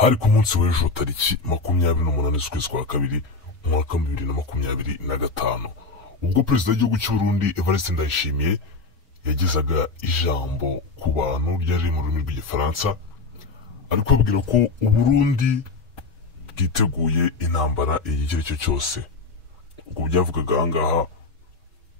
Hari ku munsi w'ejo tariki 28 z'ukwezi kwa kabiri umwaka wa 2025 ubwo perezida w'igihugu cy'u Burundi Evariste Ndayishimiye yagezaga ijambo ku bantu ryari mu rurimi rw'igifaransa ariko ababwira ko Uburundi bwiteguye intambara igihe cyo cyose. Ubwo byavugaga ahangaha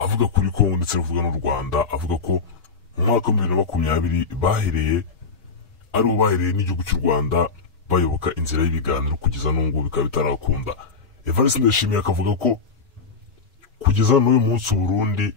avuga kuri Kongo ndetse avuga n'u Rwanda, avuga ko mu mwaka wa 2020 bahereye n'igihugu cy'u Rwanda bayoboka inzira y'ibiganiro kugeza n'ubu bikaba bitarakunda. Evariste Ndayishimiye akavuga ko kugeza n'uyu munsi Burundi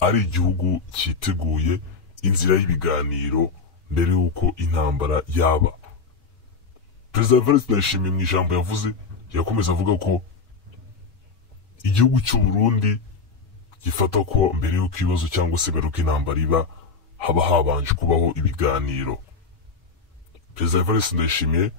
ari igihugu cyiteguye inzira y'ibiganiro mbere y'uko intambara yaba. Perezida Evariste Ndayishimiye mu ijambo yavuze yakomeza avuga ko igihugu cy'u Burundi gifata ko mbere y'uko ibibazo cyangwa se mbere y'uko intambara iba haba habanje kubaho ibiganiro. Perezida Evariste Ndayishimiye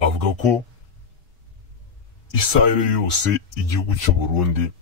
avuga ko isaha yose igihugu cy'u Burundi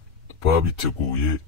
baba biteguye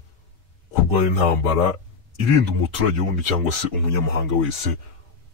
kurwanya intambara irinda umuturage wundi cyangwa se umunyamahanga wese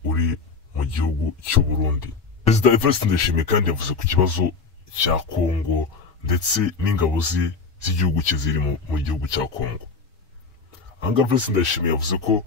uri mu gihugu cy'u Burundi. Perezida Evariste Ndayishimiye kandi yavuze ku kibazo cya Kongo ndetse n'ingabo z'igihugu cye ziri mu gihugu cya Kongo. Anga Evariste Ndayishimiye yavuze ko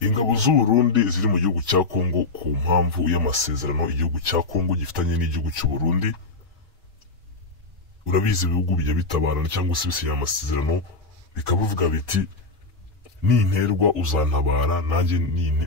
ingabo z'u Burundi ziri mu gihugu cya Kongo ku mpamvu y'amasezerano igihugu cya Kongo gifitanye n'igihugu cy'u Burundi. Urabizi ibihugu bijya bitabarana cyangwa se bisinya amasezerano bikavuga biti ninterwa uzantabara nanjye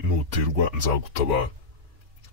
nuterwa nzagutabara.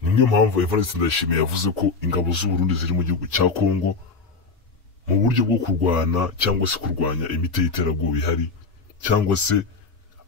Niyo mpamvu Evariste Ndayishimiye yavuze ko ingabo z'u Burundi ziri mu gihugu cya Kongo mu buryo bwo kurwana cyangwa se kurwanya imitwe y'iterabwoba ihari cyangwa se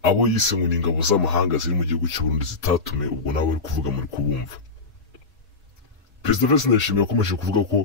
abo yise ngo ni ingabo z'amahanga ziri mu gihugu cy'u Burundi zitatume ubwo nawe uri kuvuga muri kubumva. Perezida Evariste Ndayishimiye yakomeje kuvuga ko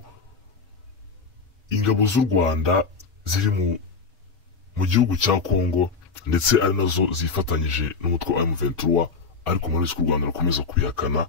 ingabo z'u Rwanda ziri mu gihugu cya Kongo ndetse ari nazo zifatanyije n'umutwe wa M23 ariko muri u Rwanda rukomeza kubihakana.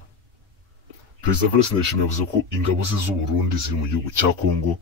Perezida Evariste Ndayishimiye yavuze ko ingabo z'u Burundi ziri mu gihugu cya Kongo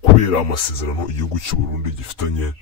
kubera amasezerano igihugu cy'u Burundi gifitanye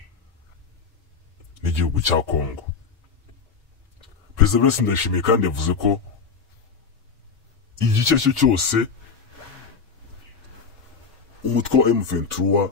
n'igihugu cya Kongo. Perezida Evariste Ndayishimiye kandi yavuze ko igice cyose umutwe wa M23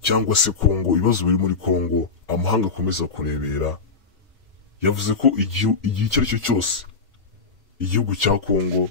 cyangwa se Kongo, ibibazo biri muri Kongo amahanga akomeza kurebera. Yavuze ko igice cyose igihugu cya Kongo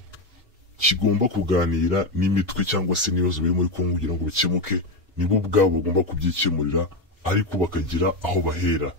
kigomba kuganira n'imitwe cyangwa se n'ibibazo biri muri Kongo kugira ngo bikemuke, nibo ubwabo bagomba kubyikemurira ariko bakagira aho bahera.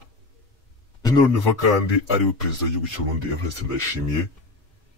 Bino niva kandi ari we perezida w'igihugu cy'u Burundi Evariste Ndayishimiye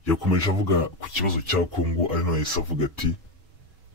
yakomeje avuga ku kibazo cya Kongo, ari nawe yahise avuga ati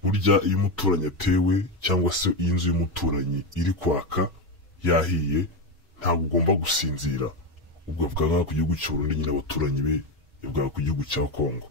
burya iyo umuturanyi atewe cyangwa se iyo inzu y'umuturanyi iri kwaka yahiye ntabwo ugomba gusinzira. Ubwo avuga nka ku gihugu cy'u Burundi nyine abaturanyi be yavuga ku gihugu cya Kongo.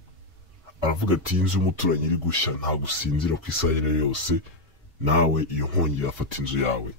Aravuga ati iyi nzu y'umuturanyi iri gushya ntabwo usinzira ku isaha yose, nawe iyo nkongi yafata inzu yawe.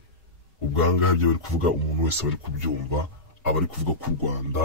Ubwo ahangaha ibyo bari kuvuga umuntu wese bari kubyumva aba ari kuvuga ko u Rwanda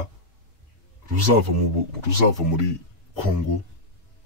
ruzava muri Kongo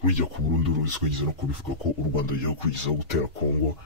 rujya ku Burundi, ruzi kugeza no kubivuga ko u Rwanda rugiye kurigizaho gutera Kongo.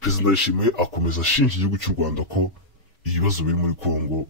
Perezida Ndayishimiye akomeza ashinja igihugu cy'u Rwanda ko ibibazo biri muri Kongo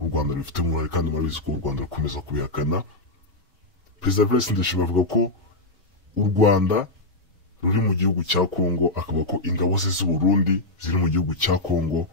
u Rwanda rufite uruhare kandi murabizi ko u Rwanda rukomeza kubihakana. Perezida Evariste Ndayishimiye avuga ko u Rwanda ruri mu gihugu cya Kongo, akavuga ko ingabo z'u Burundi ziri mu gihugu cya Kongo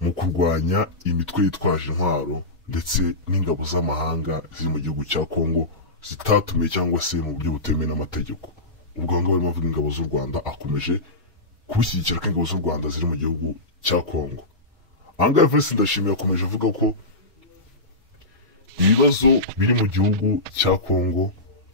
mu kurwanya imitwe yitwaje intwaro ndetse n'ingabo z'amahanga ziri mu gihugu cya Kongo zitatume cyangwa se mu buryo butemewe n'amategeko. Ubwo ngo barimo bavuga ingabo z'u Rwanda akomeje kubishyigikira ko ingabo z'u Rwanda ziri mu gihugu cya Kongo. Ahangaha Evariste Ndayishimiye akomeje avuga ko ibibazo biri mu gihugu cya Kongo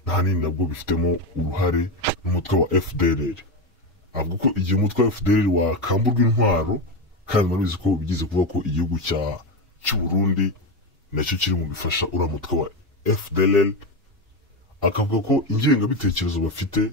ntahanini nabwo bifitemo uruhare n'umutwe wa FDLR. Avuga ko igihe umutwe wa FDLR wakamburwa intwaro kandi murabizi ko bigize kuvuga ko igihugu cy'u Burundi nacyo kiri mu bifasha uriya mutwe wa FDLR, akavuga ko ingengabitekerezo bafite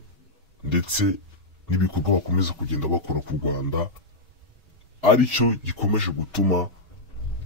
ndetse n'ibikorwa bakomeza kugenda bakora ku Rwanda aricyo gikomeje gutuma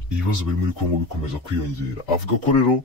ibibazo biri muri Kongo bikomeza kwiyongera. Avuga ko rero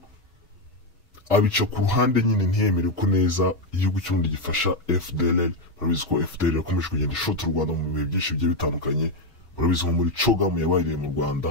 abica ku ruhande nyine ntiyemere ko neza igihugu cy'undi gifasha FDLR. Murabizi ko FDLR yakomeje kugenda ishota u Rwanda mu bihe byinshi bigiye bitandukanye. Murabizi nko muri Cogamu yabaye mu Rwanda,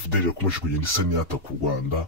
FDLR yakomeje kugenda isa n'iyataka u Rwanda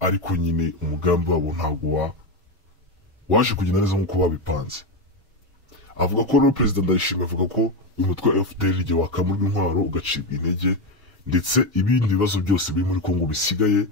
ariko nyine umugambi wabo ntabwo waje kugenda neza nk'uko babipanze. Avuga ko rero Perezida Ndayishimiye avuga ko uyu mutwe wa FDL igihe wakamurwa intwaro ugacibwa intege, ndetse ibindi bibazo byose biri muri Kongo bisigaye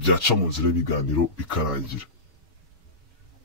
byaca mu nzira y'ibiganiro bikarangira.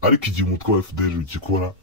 Ariko igihe umutwe wa FDL ugikora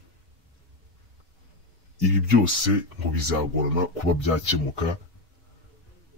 ibi byose ngo bizagorana kuba byakemuka.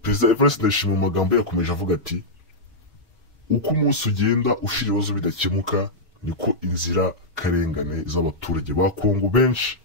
Perezida Evariste Ndayishimiye mu magambo yakomeje avuga ati uko umunsi ugenda ushira ibibazo bidakemuka niko inzira karengane z'abaturage ba Kongo benshi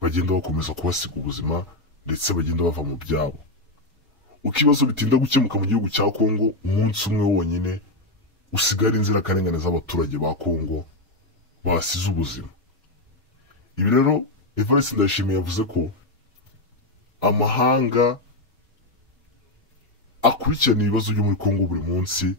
bagenda bakomeza kubasiga ubuzima ndetse bagenda bava mu byabo. Uko ibibazo bitinda gukemuka mu gihugu cya Kongo, umunsi umwe wonyine usigara inzira karengane z'abaturage ba Kongo basize ubuzima. Ibi rero Evariste Ndayishimiye yavuze ko amahanga akurikirana ibibazo byo muri Kongo buri munsi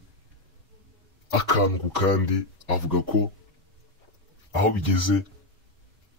akantu ku kandi, avuga ko aho bigeze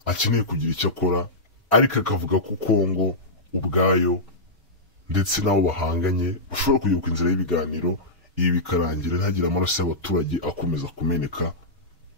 akeneye kugira icyo akora, ariko akavuga ko Kongo ubwayo ndetse n'abo bahanganye bashobora kuyoboka inzira y'ibiganiro, ibi bikarangira ntihagire amaraso y'abaturage akomeza kumeneka,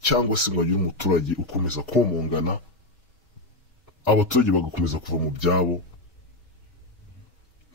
cyangwa se ngo agire umuturage ukomeza komongana, abaturage bagakomeza kuva mu byabo.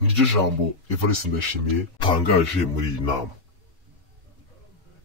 Niryo jambo Evariste Ndayishimiye atangaje muri iyi nama.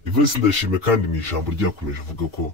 Evariste Ndayishimiye kandi mu ijambo rye yakomeje avuga ko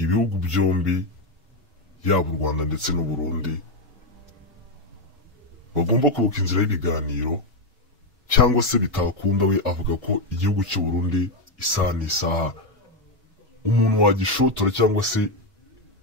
ibihugu byombi yaba u Rwanda ndetse n'u Burundi bagomba kuyoboka inzira y'ibiganiro, cyangwa se bitakunda we avuga ko igihugu cy'u Burundi isaha n'isaha umuntu wagishotora cyangwa se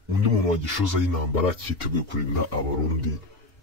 undi muntu wagishoza y'intambara cyiteguye kurinda abarundi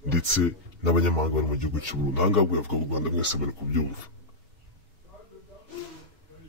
ndetse n'abanyamahanga bari mu gihugu cy'u Burundi. Ahangaha yavuga ko u Rwanda mwese bari kubyumva.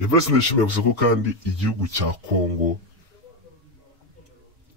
Evariste Ndayishimiye yavuze ko kandi igihugu cya Kongo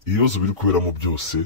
ibibazo biri kuberamo byose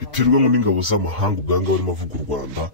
biterwa n'ingabo z'amahanga ubwanga barimo avuga u Rwanda,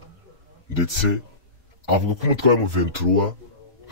ndetse avuga ko umutwe wa M23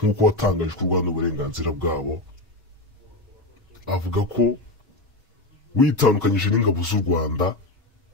nk'uko watangaje ko u Rwanda uburenganzira bwabo, avuga ko witandukanyije n'ingabo z'u Rwanda,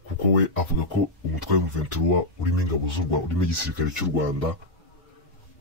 kuko we avuga ko umutwe wa M23 urimo ingabo z'u Rwanda, urimo igisirikare cy'u Rwanda.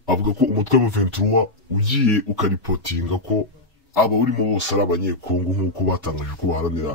Avuga ko umutwe wa M23 ugiye ukaripotinga ko aba urimo bose ari abanyekongo nk'uko batangaje ko baharanira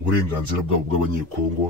uburenganzira bwabo bw'abanyekongo,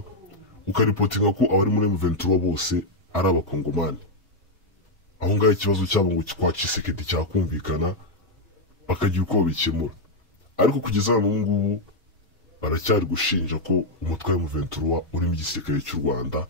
ukaripotinga ko abari muri M23 bose ari abakongomani. Aho ngaho ikibazo cyabo ngo kwa Tshisekedi cyakumvikana bakagira uko babikemura. Ariko kugeza n'ubu ngubu baracyari gushinja ko umutwe wa M23 urimo igisirikare cy'u Rwanda.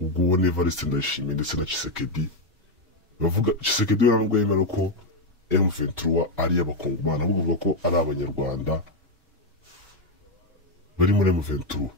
Ubwo ubona Evariste Ndayishimiye ndetse na Tshisekedi bavuga, Tshisekedi we nubwo yemera ko M23 ari y'abakongomani, ahubwo bavuga ko ari abanyarwanda bari muri M23.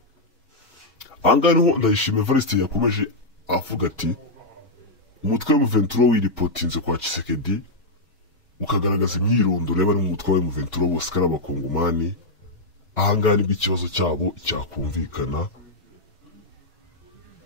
Ahangaha niho Ndayishimiye Evariste yakomeje avuga ati umutwe wa M23 wiripotinze kwa Tshisekedi ukagaragaza imyirondoro y'abari mu mutwe wa M23 bose ko ari abakongomani. Ahangaha nibwo ikibazo cyabo cyakumvikana,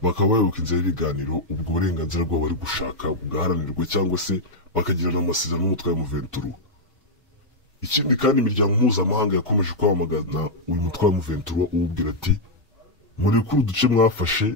bakaba bayoboka inzira y'ibiganiro, ubwo burenganzira bwabo bari gushaka bwaharanirwa, cyangwa se bakagirana amasezerano n'umutwe wa M23. Ikindi kandi imiryango mpuzamahanga yakomeje kwamagana uyu mutwe wa M23 uwubwira ati murekure uduce mwafashe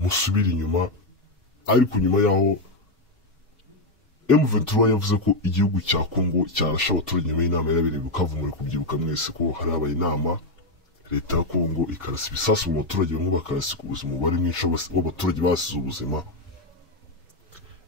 musubire inyuma. Ariko nyuma yaho M23 yavuze ko igihugu cya Kongo cyarashe abaturage nyuma y'inama yabereye Bukavu, muri kubyibuka mwese ko hari abaye inama, leta ya Kongo ikarasa ibisasu mu baturage, bamwe bakarasika ubuzima, umubare mwinshi w'abaturage basize ubuzima.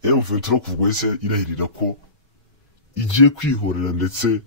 M23 kuvuga wese irahirira ko igiye kwihorera, ndetse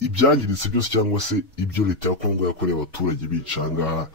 ibyangiritse byose cyangwa se ibyo leta ya Kongo yakoreye abaturage bicanga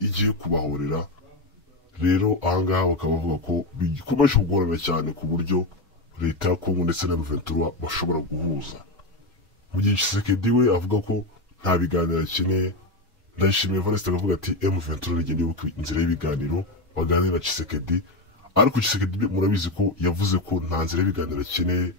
igiye kubahorera. Rero ahangaha bakaba bavuga ko bikomeje kugorana cyane ku buryo leta ya Kongo ndetse na M23 bashobora guhuza. Mu gihe Tshisekedi we avuga ko nta biganiro akeneye, Ndayishimiye Evariste akavuga ati M23 rigenda yoboka inzira y'ibiganiro baganira na Tshisekedi. Ariko Tshisekedi murabizi ko yavuze ko nta nzira y'ibiganiro akeneye,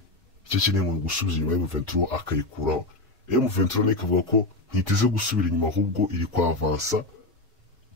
icyo akeneye ngo gusubiza inyuma M23 akayikuraho. M23 nayo ikavuga ko ntiteze gusubira inyuma, ahubwo iri kwavansa.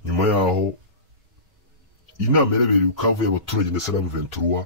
Nyuma yaho inama yabereye Bukavu y'abaturage ndetse na M23,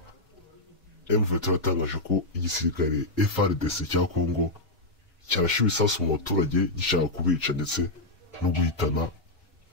M23 yatangaje ko igisirikare FARDC cya Kongo cyarashe ibisasu mu baturage gishaka kubica ndetse no guhitana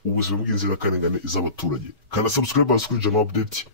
ubuzima bw'inzirakarengane z'abaturage. Kana subscribe kuri Jano Update,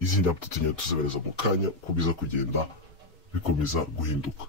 izindi update tuzabereza mu kanya uko biza kugenda bikomeza guhinduka.